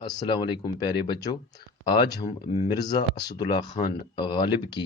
अस्सलाम वालेकुम प्यारे बच्चों। आज हम मिर्ज़ा असदुल्ला खान गालिब की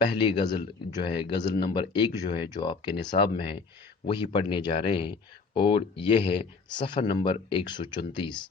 पहली गज़ल जो है गज़ल नंबर 1 जो है जो आपके निसाब में है वही पढ़ने जा रहे हैं और ये है सफ़र नंबर 134।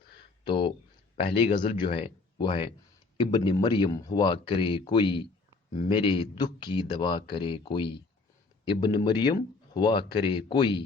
तो पहली गज़ल जो है वो है इब्न मरियम हुआ करे कोई मेरे दुख की दवा करे कोई। इब्न मरियम हुआ करे कोई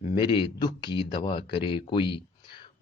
मेरे दुख की दवा करे कोई।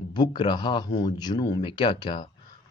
बुक रहा हूँ जुनूं में क्या क्या,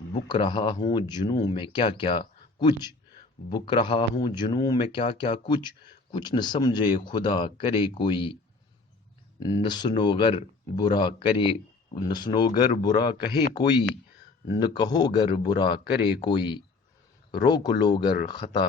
बुक रहा हूँ जुनूं में क्या क्या कुछ, बुक रहा हूँ जुनूं में क्या क्या कुछ, कुछ न समझे खुदा करे कोई। न सुनोगर बुरा करे, न सुनोगर बुरा कहे कोई, न कहोगर बुरा करे कोई। रोक लो गर खता,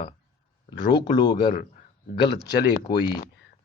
रोक लो गर गलत चले कोई,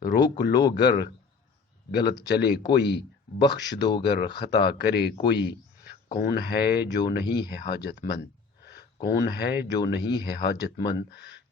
रोक लो गर गलत चले कोई, बख्श दो गर खता करे कोई। कौन है जो नहीं है हाजतमंद, कौन है जो नहीं है हाजतमंद,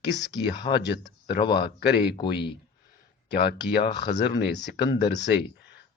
किसकी हाजत रवा करे कोई। क्या किया खजर ने सिकंदर से,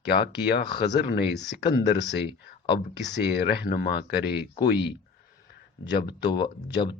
क्या किया खजर ने सिकंदर से, अब किसे रहनुमा करे कोई। जब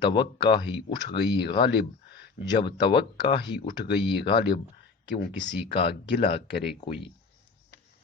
तवक्का ही उठ गई गालिब, जब तवक्का ही उठ गई गालिब, क्यों किसी का गिला करे कोई।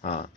हाँ,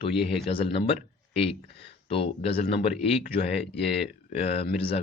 तो ये है गज़ल नंबर 1। तो गज़ल नंबर 1 जो है ये मिर्ज़ा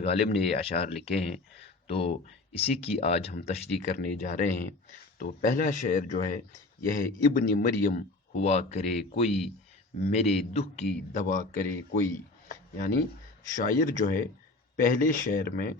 गालिब ने ये अशार लिखे हैं। तो इसी की आज हम तशरीह करने जा रहे हैं। तो पहला शेर जो है यह है इब्न मरियम हुआ करे कोई मेरे दुख की दवा करे कोई। यानी शायर जो है पहले शेर में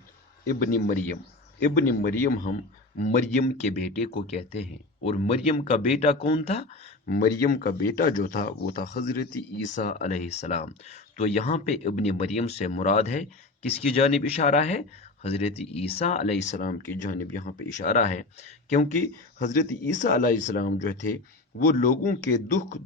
इब्न मरियम, इब्न मरियम हम मरियम के बेटे को कहते हैं। और मरियम का बेटा कौन था? मरियम का बेटा जो था वो था हजरत ईसा अलैहिस्सलाम। तो यहाँ पे इब्न मरियम से मुराद है किसकी जानिब इशारा है? हजरत ईसा अलैहिस्सलाम की जानिब यहाँ पे इशारा है, क्योंकि हजरत ईसा अलैहिस्सलाम जो थे वो लोगों के दुख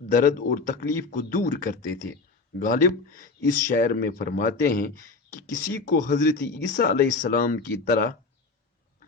दर्द और तकलीफ को दूर करते थे। गालिब इस शेर में फरमाते हैं कि किसी को हजरत ईसा अलैहिस्सलाम की तरह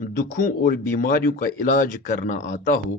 दुखों और बीमारियों का इलाज करना आता हो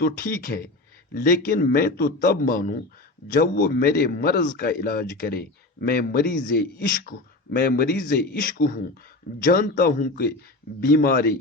तो ठीक है, लेकिन मैं तो तब मानूं जब वो मेरे मर्ज का इलाज करे। मैं मरीज इश्क मैं मरीज इश्क हूँ, जानता हूँ कि बीमारी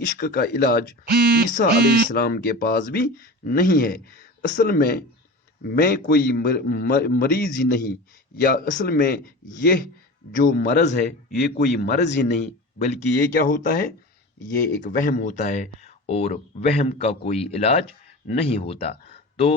इश्क का इलाज ईसा अलैहिस्सलाम के पास भी नहीं है। असल में मैं कोई मरीज ही नहीं, या असल में यह जो मर्ज है ये कोई मर्ज ही नहीं, बल्कि ये क्या होता है? ये एक वहम होता है और वहम का कोई इलाज नहीं होता। तो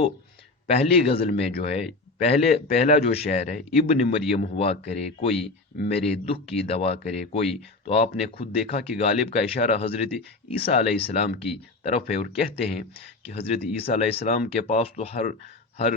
पहली गज़ल में जो है पहला जो शेर है इब्न मरियम हुआ करे कोई मेरे दुख की दवा करे कोई। तो आपने खुद देखा कि गालिब का इशारा हजरत ईसा अलैहिस्सलाम की तरफ है और कहते हैं कि हजरत ईसा अलैहिस्सलाम के पास तो हर हर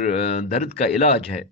दर्द का इलाज है,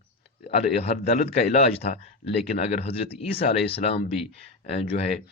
हर दर्द का इलाज था। लेकिन अगर हजरत ईसा अलैहिस्सलाम भी जो है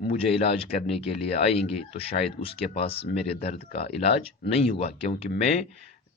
मुझे इलाज करने के लिए आएंगे तो शायद उसके पास मेरे दर्द का इलाज नहीं हुआ,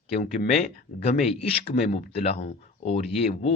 क्योंकि मैं गमे इश्क में मुब्तला हूँ और ये वो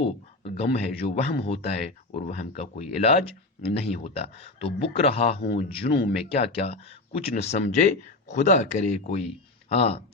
गम है जो वहम होता है और वहम का कोई इलाज नहीं होता। तो बुक रहा हूँ जुनूं में क्या क्या, कुछ न समझे खुदा करे कोई। हाँ,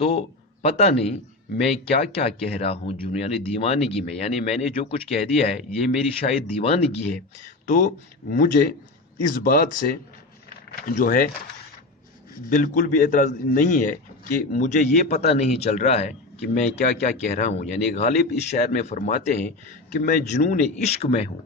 तो पता नहीं मैं क्या क्या कह रहा हूँ जुनून यानी दीवानगी में, यानी मैंने जो कुछ कह दिया है ये मेरी शायद दीवानगी है। तो मुझे इस बात से जो है बिल्कुल भी एतराज नहीं है कि मुझे ये पता नहीं चल रहा है कि मैं क्या क्या कह रहा हूँ। यानी गालिब इस शायर में फरमाते हैं कि मैं जुनून इश्क में हूँ,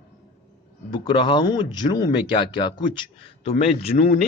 बुक रहा हूँ जुनून में क्या क्या कुछ, तो मैं जुनून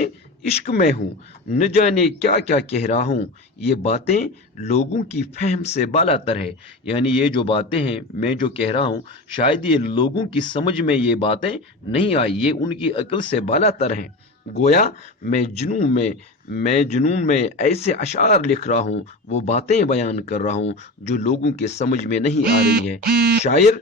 इश्क में हूँ, न जाने क्या क्या कह रहा हूँ। ये बातें लोगों की फहम से बालातर है। यानी ये जो बातें हैं मैं जो कह रहा हूँ शायद ये लोगों की समझ में ये बातें नहीं आई, ये उनकी अक्ल से बालातर हैं। गोया मैं जुनून में ऐसे अशार लिख रहा हूँ, वो बातें बयान कर रहा हूँ जो लोगों के समझ में नहीं आ रही है। शायर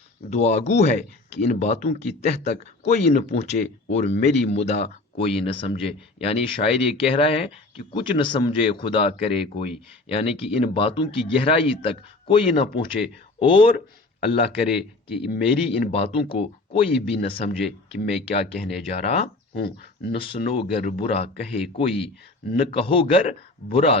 दुआगू है कि इन बातों की तह तक कोई न पहुंचे और मेरी मुदा कोई न समझे। यानी शायर ये कह रहा है कि कुछ न समझे खुदा करे कोई, यानी कि इन बातों की गहराई तक कोई न पहुंचे और अल्लाह करे कि मेरी इन बातों को कोई भी न समझे कि मैं क्या कहने जा रहा हूँ। न सुनो गर बुरा कहे कोई, न कहो गर बुरा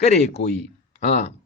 करे कोई। हाँ,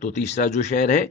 تو تیسرا جو شعر ہے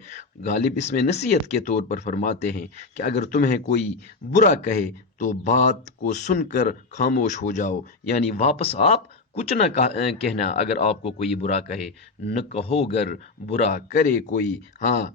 غالب اس میں نصیحت کے طور پر فرماتے ہیں کہ اگر تمہیں کوئی برا کہے تو بات کو سن کر خاموش ہو جاؤ، یعنی واپس آپ کچھ نہ کہنا اگر آپ کو کوئی برا کہے، نہ کہو گر برا کرے کوئی، ہاں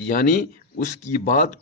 یعنی اس کی بات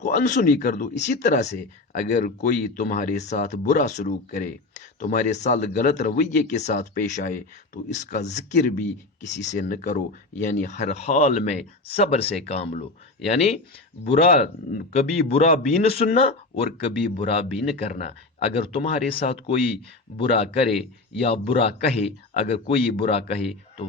کو انسنی کر دو۔ اسی طرح سے اگر کوئی تمہارے ساتھ برا سلوک کرے، تمہارے ساتھ غلط رویے کے ساتھ پیش آئے، تو اس کا ذکر بھی کسی سے نہ کرو، یعنی ہر حال میں صبر سے کام لو، یعنی برا کبھی برا بھی نہ سننا اور کبھی برا بھی نہ کرنا۔ اگر تمہارے ساتھ کوئی برا کرے یا برا کہے، اگر کوئی برا کہے تو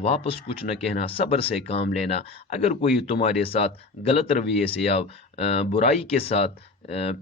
واپس کچھ نہ کہنا، صبر سے کام لینا۔ اگر کوئی تمہارے ساتھ غلط رویے سے یا برائی کے ساتھ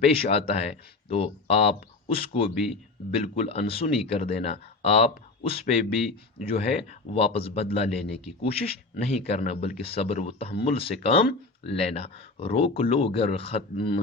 پیش آتا ہے تو آپ اس کو بھی بالکل انسنی کر دینا، آپ اس پہ بھی جو ہے واپس بدلہ لینے کی کوشش نہیں کرنا، بلکہ صبر و تحمل سے کام لینا۔ روک لو گر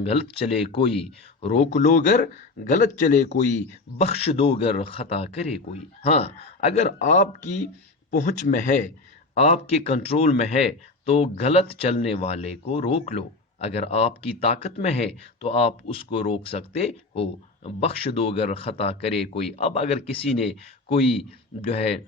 غلط چلے کوئی، روک لو گر غلط چلے کوئی، بخش دو گر خطا کرے کوئی۔ ہاں اگر آپ کی پہنچ میں ہے، آپ کے کنٹرول میں ہے تو غلط چلنے والے کو روک لو، اگر آپ کی طاقت میں ہے تو آپ اس کو روک سکتے ہو، بخش دو گر خطا کرے کوئی۔ اب اگر کسی نے کوئی جو ہے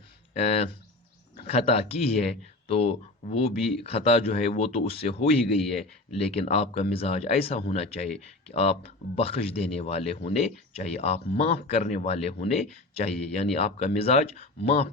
خطا کی ہے تو وہ بھی خطا جو ہے وہ تو اس سے ہو ہی گئی ہے، لیکن آپ کا مزاج ایسا ہونا چاہیے کہ آپ بخش دینے والے ہونے چاہیے، آپ معاف کرنے والے ہونے چاہیے، یعنی آپ کا مزاج معاف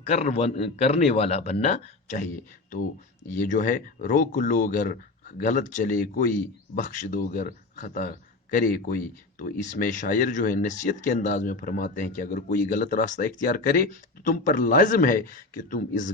کرنے والا بننا چاہیے۔ تو یہ جو ہے روک لو گر غلط چلے کوئی، بخش دو گر خطا کرے کوئی، تو اس میں شاعر جو ہے نصیحت کے انداز میں فرماتے ہیں کہ اگر کوئی غلط راستہ اختیار کرے تو تم پر لازم ہے کہ تم اس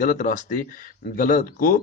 غلط راستے غلط کو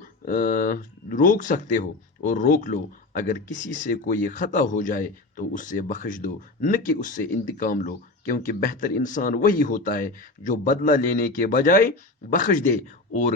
روک سکتے ہو اور روک لو۔ اگر کسی سے کوئی خطا ہو جائے تو اس سے بخش دو، نہ کہ اس سے انتقام لو، کیونکہ بہتر انسان وہی ہوتا ہے جو بدلہ لینے کے بجائے بخش دے اور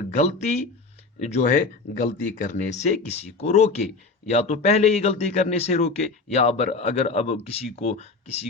غلطی کرنے سے کسی کو روکے، یا تو پہلے ہی غلطی کرنے سے روکے، یا اگر اب کسی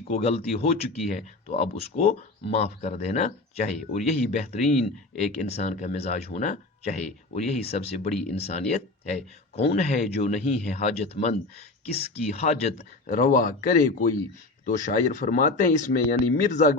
کو غلطی ہو چکی ہے تو اب اس کو معاف کر دینا چاہیے، اور یہی بہترین ایک انسان کا مزاج ہونا چاہیے، اور یہی سب سے بڑی انسانیت ہے۔ کون ہے جو نہیں ہے حاجت مند، کس کی حاجت روا کرے کوئی۔ تو شاعر فرماتے ہیں اس میں، یعنی مرزا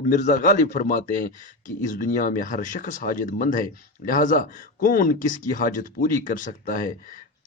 غالب فرماتے ہیں کہ اس دنیا میں ہر شخص حاجت مند ہے، لہذا کون کس کی حاجت پوری کر سکتا ہے۔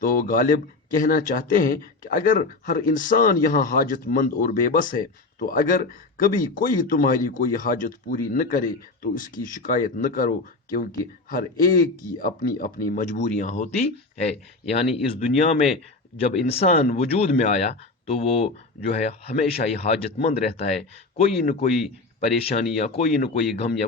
تو غالب کہنا چاہتے ہیں کہ اگر ہر انسان یہاں حاجت مند اور بے بس ہے تو اگر کبھی کوئی تمہاری کوئی حاجت پوری نہ کرے تو اس کی شکایت نہ کرو، کیونکہ ہر ایک کی اپنی اپنی مجبوریاں ہوتی ہے۔ یعنی اس دنیا میں جب انسان وجود میں آیا تو وہ جو ہے ہمیشہ ہی حاجت مند رہتا ہے، کوئی نہ کوئی پریشانی یا کوئی نہ کوئی غم یا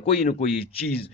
کوئی نہ کوئی چیز،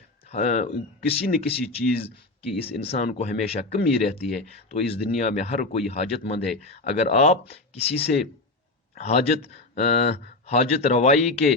کسی نہ کسی چیز کی اس انسان کو ہمیشہ کمی رہتی ہے۔ تو اس دنیا میں ہر کوئی حاجت مند ہے، اگر آپ کسی سے حاجت روائی کے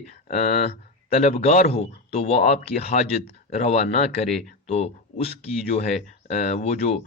طلبگار ہو تو وہ آپ کی حاجت روا نہ کرے تو اس کی جو ہے وہ جو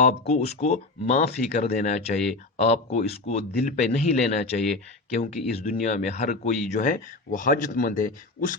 آپ کو اس کو معاف ہی کر دینا چاہیے، آپ کو اس کو دل پہ نہیں لینا چاہیے، کیونکہ اس دنیا میں ہر کوئی جو ہے وہ حاجت مند ہے، اس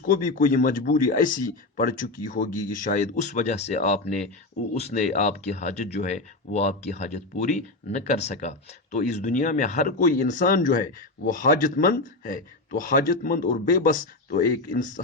کو بھی کوئی مجبوری ایسی پڑ چکی ہوگی کہ شاید اس وجہ سے اس نے آپ کی حاجت جو ہے وہ آپ کی حاجت پوری نہ کر سکا۔ تو اس دنیا میں ہر کوئی انسان جو ہے وہ حاجت مند ہے، تو حاجت مند اور بے بس تو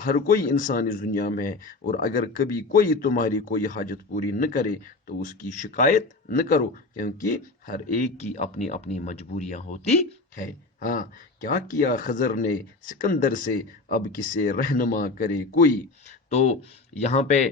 ہر کوئی انسان اس دنیا میں ہے، اور اگر کبھی کوئی تمہاری کوئی حاجت پوری نہ کرے تو اس کی شکایت نہ کرو، کیونکہ ہر ایک کی اپنی اپنی مجبوریاں ہوتی ہے۔ ہاں کیا کیا خضر نے سکندر سے، اب کسے رہنما کرے کوئی۔ تو یہاں پہ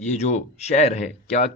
یہ جو شعر ہے، کیا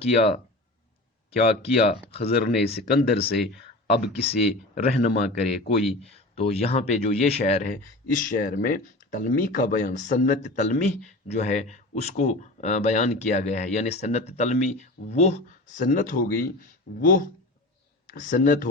کیا خضر نے سکندر سے، اب کسے رہنما کرے کوئی، تو یہاں پہ جو یہ شعر ہے، اس شعر میں تلمیح کا بیان، سنت تلمیح جو ہے اس کو بیان کیا گیا ہے، یعنی سنت تلمیح وہ سنت ہو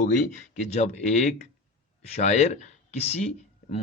گئی کہ جب ایک شاعر کسی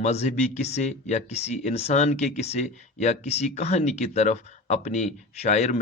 مذہبی قصے یا کسی انسان کے قصے یا کسی کہانی کی طرف اپنی شاعری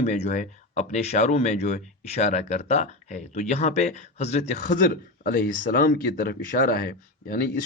میں جو ہے اپنے شعروں میں جو ہے اشارہ کرتا ہے، تو یہاں پہ حضرت خضر علیہ السلام کی طرف اشارہ ہے، یعنی اس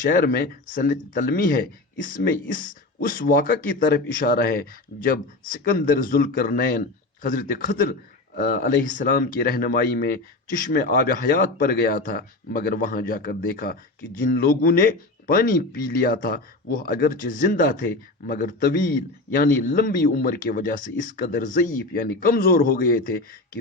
شعر میں سنت تلمیح ہے، اس میں اس उस वाक़ा की तरफ इशारा है जब सिकंदर ज़ुल्करनैन हज़रत खضر अलैहिस्सलाम की रहनुमाई में चश्मे आब हयात पर गया था, मगर वहां जाकर देखा कि जिन लोगों ने पानी पी लिया था वो अगरचे जिंदा थे मगर तवील यानी लंबी उम्र की वजह से इस कदर ज़ईफ यानी कमज़ोर हो गए थे कि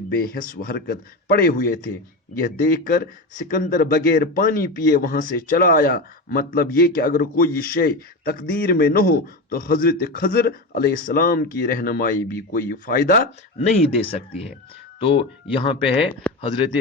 बेहस व हरकत पड़े हुए थे। यह देखकर सिकंदर बगैर पानी पिए वहां से चला आया। मतलब ये कि अगर कोई शय तकदीर में न हो तो हजरत खज़र अलैहिस्सलाम की रहनुमाई भी कोई फ़ायदा नहीं दे सकती है। तो यहाँ पे है हजरत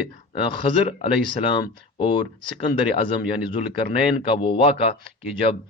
खज़र अलैहिस्सलाम और सिकंदर आज़म यानी ज़ुल्करनैन का वो वाक़ा कि जब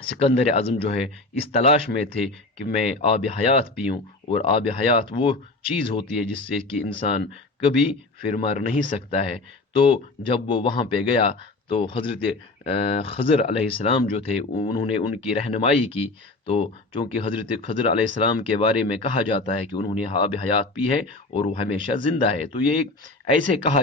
सिकंदर आज़म जो है इस तलाश में थे कि मैं आब हयात पीऊँ, और आब हयात वो चीज़ होती है जिससे कि इंसान कभी फिर मर नहीं सकता है। तो जब वो वहाँ पे गया तो हज़रत खज़र अलैहिस्सलाम जो थे उन्होंने उनकी रहनुमाई की। तो चूँकि हज़रत खज़र अलैहिस्सलाम के बारे में कहा जाता है कि उन्होंने आब हयात पी है और वो हमेशा ज़िंदा है, तो ये ऐसे कहा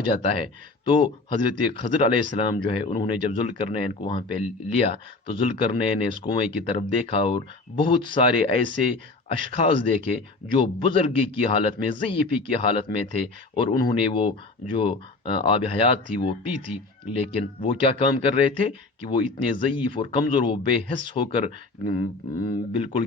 जाता है। तो हज़रत खज़र अलैहिस्सलाम जो है उन्होंने जब ज़ुल्करनैन को वहाँ पे लिया तो ज़ुल्करनैन ने उस कुएं की तरफ देखा और बहुत सारे ऐसे अशखास देखे जो बुजुर्गी की हालत में, ज़ईफ़ी की हालत में थे, और उन्होंने वो जो आब हयात थी वो पी थी। लेकिन वो क्या काम कर रहे थे कि वो इतने ज़ईफ़ और कमज़ोर, वो बेहिस होकर बिल्कुल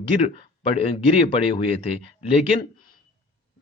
गिरे पड़े हुए थे, लेकिन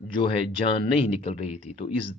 जो है जान नहीं निकल रही थी। तो इस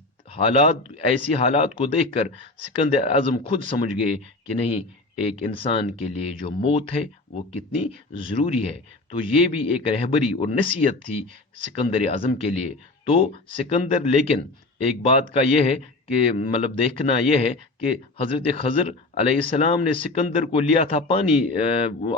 ऐसी हालात को देखकर सिकंदर आज़म खुद समझ गए कि नहीं, एक इंसान के लिए जो मौत है वो कितनी ज़रूरी है। तो ये भी एक रहबरी और नसीहत थी सिकंदर आज़म के लिए। तो सिकंदर, लेकिन एक बात का ये है कि मतलब देखना यह है कि हज़रत खज़र अलैहिस्सलाम ने सिकंदर को लिया था पानी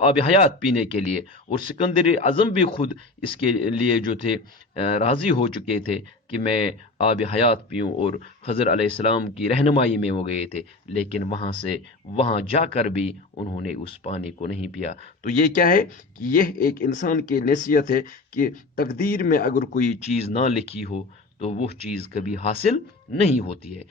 आब हयात पीने के लिए, और सिकंदर आज़म भी खुद इसके लिए जो थे राज़ी हो चुके थे कि मैं आब हयात पीऊँ, और खज़र अलैहिस्सलाम की रहनुमाई में वो गए थे। लेकिन वहाँ जाकर भी उन्होंने उस पानी को नहीं पिया। तो ये क्या है कि यह एक इंसान की नसीहत है कि तकदीर में अगर कोई चीज़ ना लिखी हो तो वो चीज़ कभी हासिल नहीं होती है।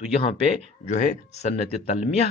तो यहाँ पे जो है सन्नत तलमिया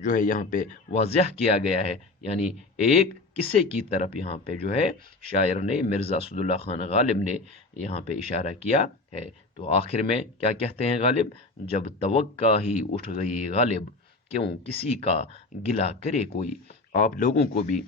जो है यहाँ पे वाज़ह किया गया है, यानी एक किस्से की तरफ यहाँ पे जो है शायर ने, मिर्ज़ा असदुल्ला खान गालिब ने यहाँ पे इशारा किया है। तो आखिर में क्या कहते हैं गालिब, जब तवक्का ही उठ गई गालिब, क्यों किसी का गिला करे कोई। आप लोगों को भी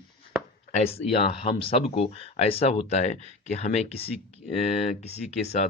ऐसा, या हम सब को ऐसा होता है कि हमें किसी के साथ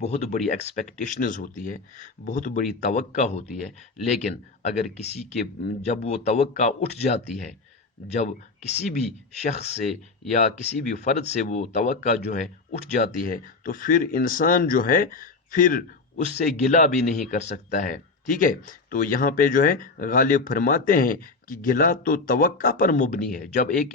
बहुत बड़ी एक्सपेक्टेशंस होती है, बहुत बड़ी तवक्का होती है, लेकिन अगर किसी के जब वो तवक्का उठ जाती है, जब किसी भी शख्स से या किसी भी फ़र्द से वो तवक्का जो है उठ जाती है, तो फिर इंसान जो है फिर उससे गिला भी नहीं कर सकता है। ठीक है। तो यहाँ पे जो है गालिब फरमाते हैं कि गिला तो तवक्का पर मुबनी है। जब एक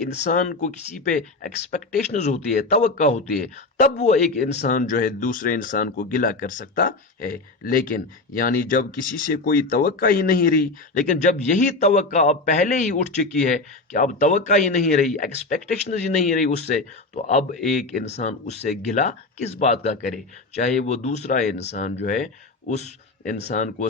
इंसान को किसी पे एक्सपेक्टेशंस होती है, तवक्का होती है, तब वो एक इंसान जो है दूसरे इंसान को गिला कर सकता है। लेकिन यानी जब किसी से कोई तवक्का ही नहीं रही, लेकिन जब यही तवक्का अब पहले ही उठ चुकी है कि अब तवक्का ही नहीं रही, एक्सपेक्टेशंस ही नहीं रही उससे, तो अब एक इंसान उससे गिला किस बात का करे। चाहे वो दूसरा इंसान जो है उस इंसान को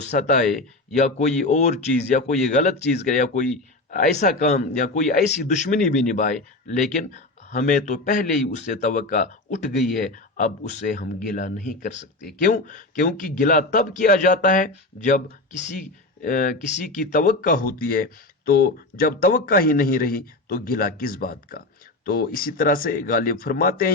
सताए, या कोई और चीज़, या कोई गलत चीज़ करे, या कोई ऐसा काम, या कोई ऐसी दुश्मनी भी निभाए, लेकिन हमें तो पहले ही उससे तवक्का उठ गई है, अब उससे हम गिला नहीं कर सकते। क्यों? क्योंकि गिला तब किया जाता है जब किसी की तवक्का होती है। तो जब तवक्का ही नहीं रही तो गिला किस बात का। तो इसी तरह से गालिब फरमाते हैं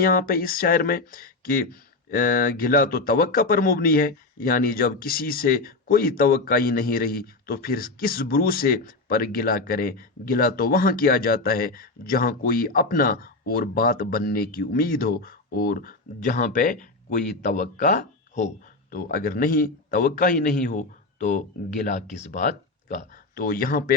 यहाँ पे इस शायर में कि गिला तो तवक्का पर मुबनी है, यानी जब किसी से कोई तवक्का ही नहीं रही तो फिर किस भरोसे पर गिला करें। गिला तो वहाँ किया जाता है जहाँ कोई अपना और बात बनने की उम्मीद हो, और जहाँ पे कोई तवक्का हो। तो अगर नहीं, तवक्का ही नहीं हो तो गिला किस बात का। तो यहाँ पे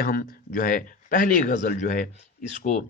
हम जो है पहली गज़ल जो है इसको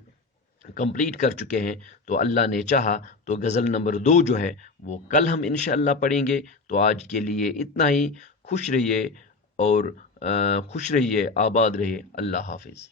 कंप्लीट कर चुके हैं। तो अल्लाह ने चाहा तो गज़ल नंबर 2 जो है वो कल हम इंशाअल्लाह पढ़ेंगे। तो आज के लिए इतना ही। खुश रहिए, और खुश रहिए, आबाद रहिए। अल्लाह हाफिज़।